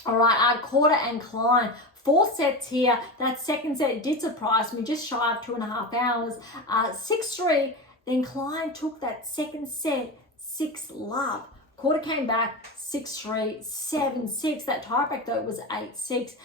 All right, Quarter and Klein. 4 sets here. That second set did surprise me, just shy of 2.5 hours. 6-3. Then Klein took that second set 6-love. Quarter came back 6-3, 7-6. That tiebreak though was 8-6.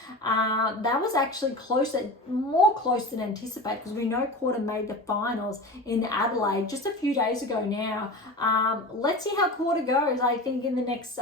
That was actually more close than anticipated, because we know Quarter made the finals in Adelaide just a few days ago now. Let's see how Quarter goes. I think in the next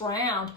round,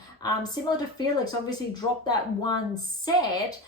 similar to Felix, obviously dropped that one set.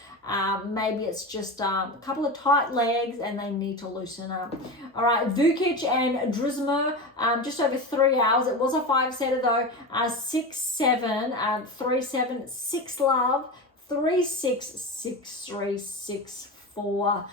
Maybe it's just a couple of tight legs and they need to loosen up. All right, Vukic and Druzmo, just over 3 hours. It was a 5-setter though. 6-7, 3-7, 6-love, 3-6, 6-3, 6-4.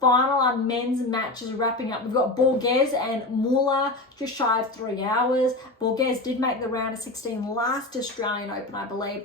Final men's matches wrapping up. We've got Borges and Muller, just shy of 3 hours. Borges did make the round of 16 last Australian Open, I believe.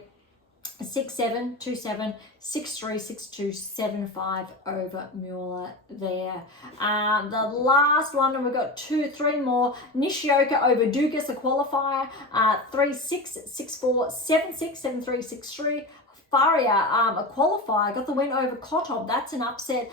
6-7, 2-7, 6-3, 6-2, 7-5 over Muller there. The last one, and we've got 3 more. Nishioka over Dugas, a qualifier, 3-6, 6-4, 7-6, 7-3, 6-3. Faria, a qualifier, got the win over Kotov. That's an upset.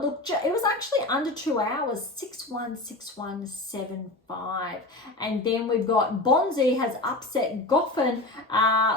Look, it was actually under 2 hours, 6-1, 6-1, 7-5. And then we've got Bonzi has upset Goffin.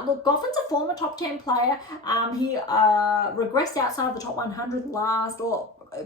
Look, Goffin's a former top 10 player. He regressed outside of the top 100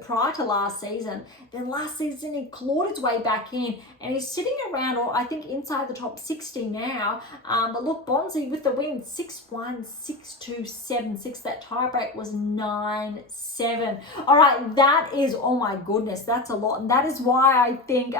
prior to last season. Then last season he clawed his way back in and he's sitting around, or I think inside the top 60 now. But look, Bonzi with the win, 6-1, 6-2, 7-6. That tiebreak was 9-7. All right, that is, oh my goodness, that's a lot. And that is why I think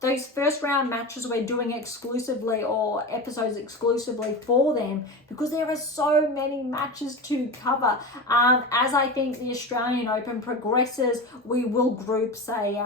those first round matches we're doing exclusively, or episodes exclusively for them, because there are so many matches to cover. As I think the Australian Open progresses, we will group, say,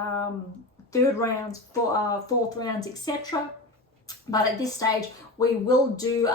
third rounds, fourth rounds, etc. But at this stage, we will do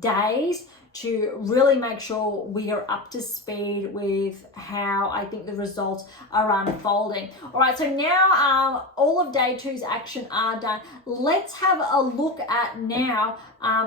days to really make sure we are up to speed with how I think the results are unfolding. All right, so now all of day 2's action are done. Let's have a look at now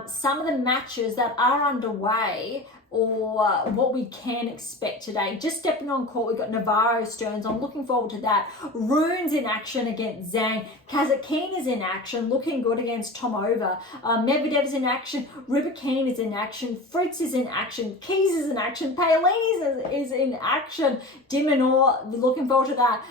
some of the matches that are underway, or what we can expect today. Just stepping on court, we've got Navarro Stearns. I'm looking forward to that. Rune's in action against Zhang. Kazakin is in action, looking good against Tomova. Medvedev's in action. Rybakina is in action. Fritz is in action. Keys is in action. Paolini is in action. Dimonor, looking forward to that.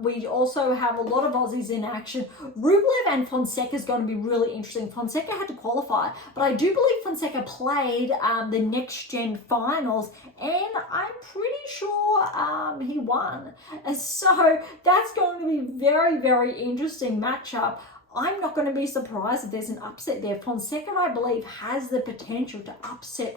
We also have a lot of Aussies in action. Rublev and Fonseca is going to be really interesting. Fonseca had to qualify, but I do believe Fonseca played the next gen finals, and I'm pretty sure he won. And so that's going to be very, very interesting matchup. I'm not going to be surprised if there's an upset there. Fonseca, I believe, has the potential to upset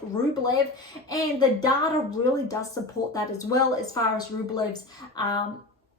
Rublev, and the data really does support that as well, as far as Rublev's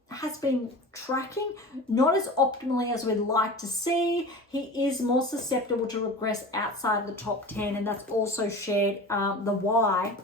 has been tracking, not as optimally as we'd like to see. He is more susceptible to regress outside of the top 10, and that's also shared the why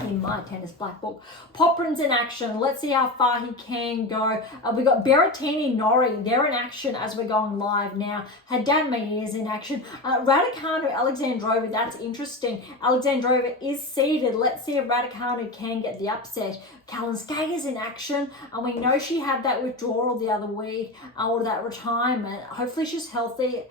in my tennis black book. Poprin's in action. Let's see how far he can go. We got Berrettini, Norrie. They're in action as we're going live now. Haddad Maia is in action. Raducanu, Alexandrova. That's interesting. Alexandrova is seeded. Let's see if Raducanu can get the upset. Kalinskay's in action, and we know she had that withdrawal the other week, or that retirement. Hopefully she's healthy.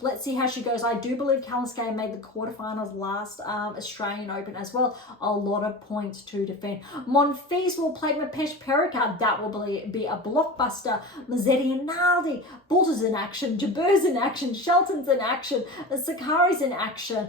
Let's see how she goes. I do believe Kalinskaya made the quarterfinals last Australian Open as well. A lot of points to defend. Monfils will play Mapesh Perikard. That will be a blockbuster. Mazzetti and Naldi. Boulter's in action. Jaber's in action. Shelton's in action. Sakari's in action.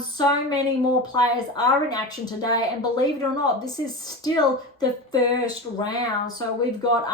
So many more players are in action today, and believe it or not, this is still the first round. So we've got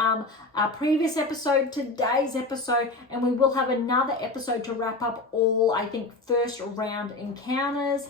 our previous episode, today's episode, and we will have another episode to wrap up all, I think, first round encounters.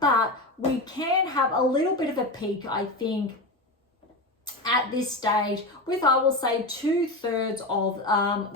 But we can have a little bit of a peek, I think, at this stage with, I will say, 2/3 of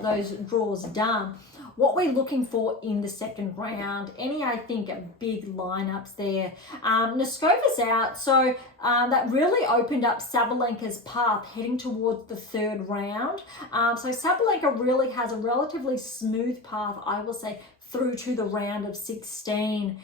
those draws done. What we're looking for in the second round, I think, big lineups there. Neskova's out, so that really opened up Sabalenka's path heading towards the third round. So Sabalenka really has a relatively smooth path, I will say, through to the round of 16.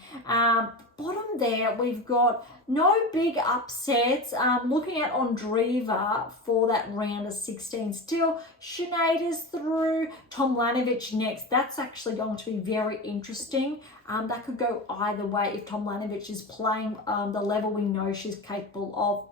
Bottom there, we've got no big upsets. Looking at Ondrieva for that round of 16 still. Sinead's through. Tomljanovic next. That's actually going to be very interesting. That could go either way if Tomljanovic is playing the level we know she's capable of.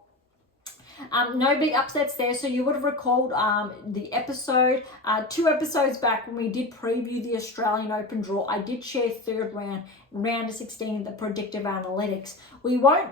No big upsets there. So you would have recalled the episode 2 episodes back when we did preview the Australian Open draw. I did share third round of 16, the predictive analytics. We won't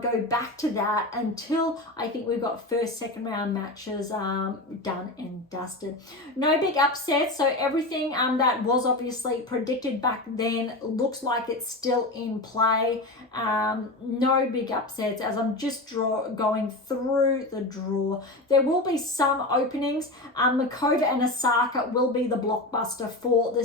go back to that until I think we've got first, second round matches done and dusted. No big upsets, so everything that was obviously predicted back then looks like it's still in play. No big upsets as I'm just going through the draw. There will be some openings. Muchova and Osaka will be the blockbuster for the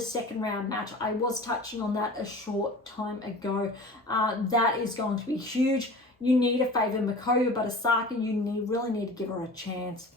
second round match. I was touching on that a short time ago. That is going to be huge. You need to favour Muchova, but Osaka, you really need to give her a chance.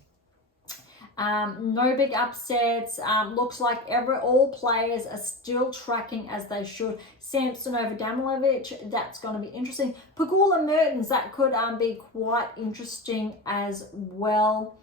No big upsets. Looks like all players are still tracking as they should. Samson over Damilovic, that's going to be interesting. Pegula Mertens, that could be quite interesting as well.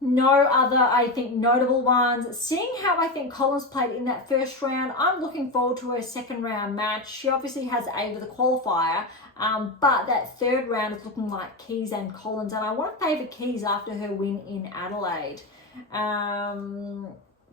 No other, I think, notable ones. Seeing how I think Collins played in that first round, I'm looking forward to her second round match. She obviously has A with the qualifier, but that third round is looking like Keys and Collins, and I want to favour Keys after her win in Adelaide.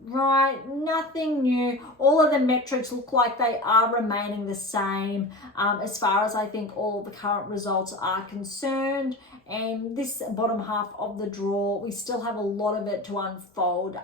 Right, nothing new. All of the metrics look like they are remaining the same as far as I think all the current results are concerned. And this bottom half of the draw, we still have a lot of it to unfold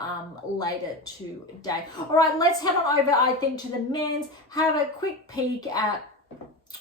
later today. All right, let's head on over, I think, to the men's. Have a quick peek at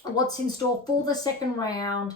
what's in store for the second round.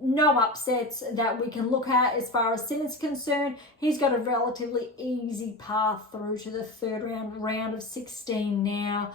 No upsets that we can look at as far as Sinner's concerned. He's got a relatively easy path through to the third round of 16 now.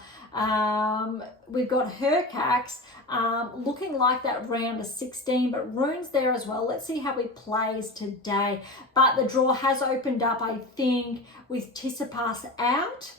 We've got Hurkacz looking like that round of 16, but Rune's there as well. Let's see how he plays today. But the draw has opened up, I think, with Tsitsipas out.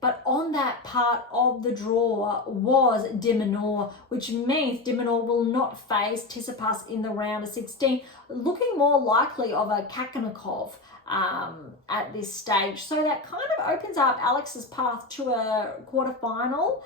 But on that part of the draw was de Minaur, which means de Minaur will not face Tsitsipas in the round of 16, looking more likely of a Kakanakov at this stage. So that kind of opens up Alex's path to a quarterfinal,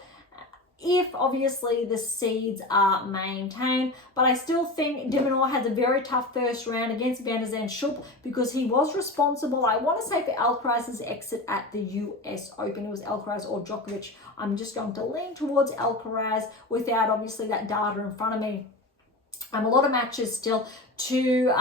if obviously the seeds are maintained. But I still think de Minaur has a very tough first round against Van der Zandschulp because he was responsible, I want to say, for Alcaraz's exit at the US Open. It was Alcaraz or Djokovic. I'm just going to lean towards Alcaraz without obviously that data in front of me. A lot of matches still to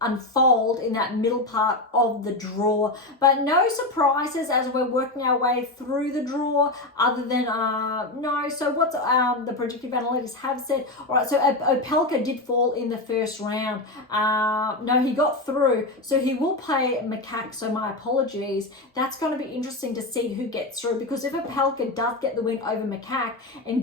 unfold in that middle part of the draw, but no surprises as we're working our way through the draw other than no. So what the predictive analytics have said, all right, so Opelka did fall in the first round. No, he got through, so he will play Macaque, so my apologies. That's going to be interesting to see who gets through, because if Opelka does get the win over Macaque and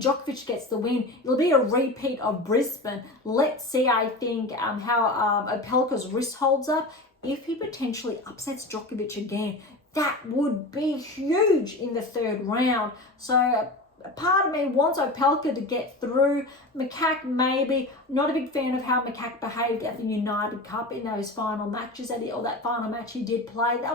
Djokovic gets the win, it'll be a repeat of Brisbane. Let's see, I think, how Opelka's wrist holds up. If he potentially upsets Djokovic again, that would be huge in the third round. So part of me wants Opelka to get through. Macaque, maybe. Not a big fan of how Macaque behaved at the United Cup in those final matches, or that final match he did play. That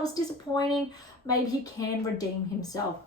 was disappointing. Maybe he can redeem himself.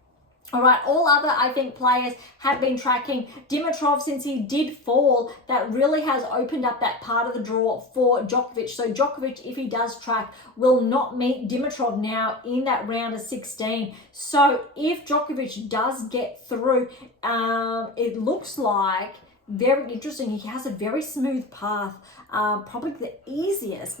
All right, all other, I think, players have been tracking. Dimitrov, since he did fall, that really has opened up that part of the draw for Djokovic. So Djokovic, if he does track, will not meet Dimitrov now in that round of 16. So if Djokovic does get through, it looks like very interesting. He has a very smooth path, probably the easiest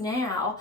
now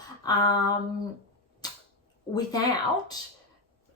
without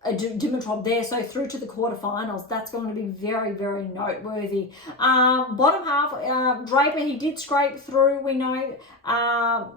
Dimitrov there, so through to the quarterfinals. That's going to be very, very noteworthy. Bottom half, Draper, he did scrape through, we know.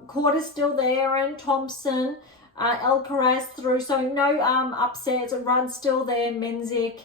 Quarter's still there, and Thompson, Alcaraz through, so no upsets. Rudd's still there, Bencic,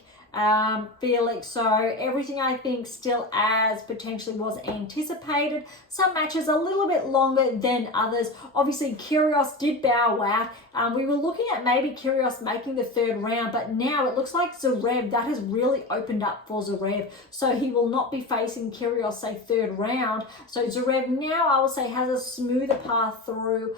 Felix, so everything I think still as potentially was anticipated. Some matches a little bit longer than others. Obviously Kyrgios did bow out. We were looking at maybe Kyrgios making the third round, but now it looks like Zverev, that has really opened up for Zverev, so he will not be facing Kyrgios, say, third round. So Zverev now, I will say, has a smoother path through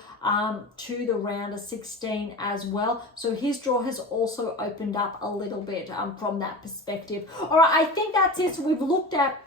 to the round of 16 as well, so his draw has also opened up a little bit from that perspective. All right, I think that's it. So we've looked at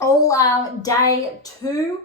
all day 2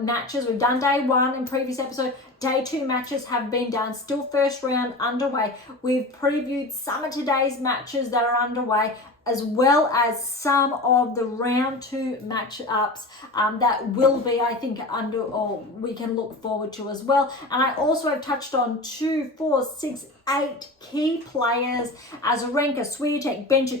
matches. We've done day 1 in previous episode. Day 2 matches have been done. Still first round underway. We've previewed some of today's matches that are underway, as well as some of the round 2 matchups that will be, I think, or we can look forward to as well. And I also have touched on 2, 4, 6, 8 key players: Azarenka, Swiatek, Bencic,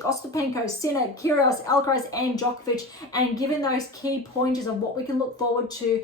Ostapenko, Sinner, Kyrgios, Alcaraz, and Djokovic, and given those key pointers of what we can look forward to,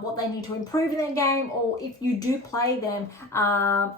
what they need to improve in their game, or if you do play them,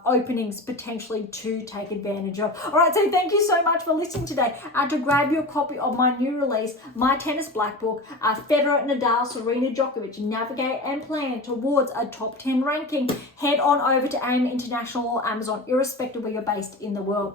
openings potentially to take advantage of. All right, so thank you so much for listening today. To grab your copy of my new release, My Tennis Black Book, Federer, Nadal, Serena, Djokovic, Navigate and Plan Towards a Top 10 Ranking, head on over to AM8 International or Amazon, irrespective of where you're based in the world.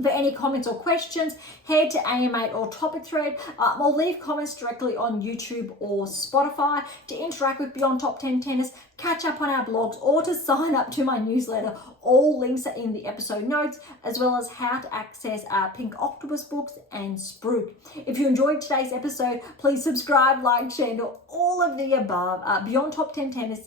For any comments or questions, head to AM8 or Topic Thread, or leave comments directly on YouTube or Spotify. To interact with Beyond Top 10 Tennis, catch up on our blogs, or to sign up to my newsletter, all links are in the episode notes, as well as how to access our Pink Octopus books and Spruik. If you enjoyed today's episode, please subscribe, like, share, and all of the above. Beyond Top 10 Tennis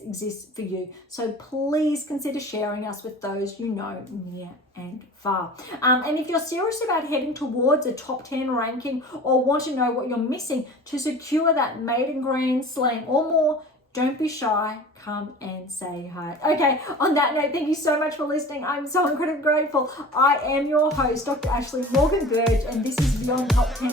exists for you, so please consider sharing us with those you know near and far. And if you're serious about heading towards a top 10 ranking, or want to know what you're missing to secure that maiden Grand Slam or more, don't be shy, come and say hi. Okay, on that note, thank you so much for listening. I'm so incredibly grateful. I am your host, Dr. Ashley Morgan Berge, and this is Beyond Top 10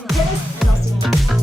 Tennis, and I'll see you next time.